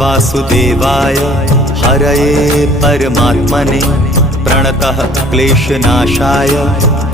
वासुदेवाय हरये परमात्मने प्रणतः क्लेशनाशाय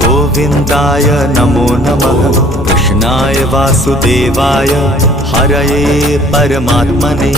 गोविन्दाय नमो नमः। कृष्णाय वासुदेवाय हरये परमात्मने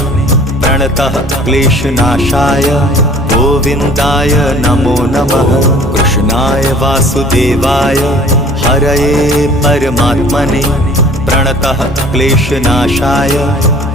प्रणतः क्लेशनाशाय गोविन्दाय नमो नमः। कृष्णाय वासुदेवाय हरये परमात्मने प्रणतः क्लेशनाशाय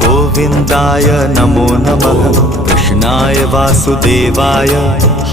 गोविन्दाय नमो नमः। कृष्णाय वासुदेवाय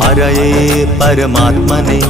हरये परमात्मने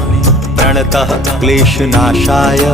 प्रणतः क्लेशनाशाय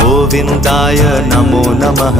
गोविन्दाय नमो नमः।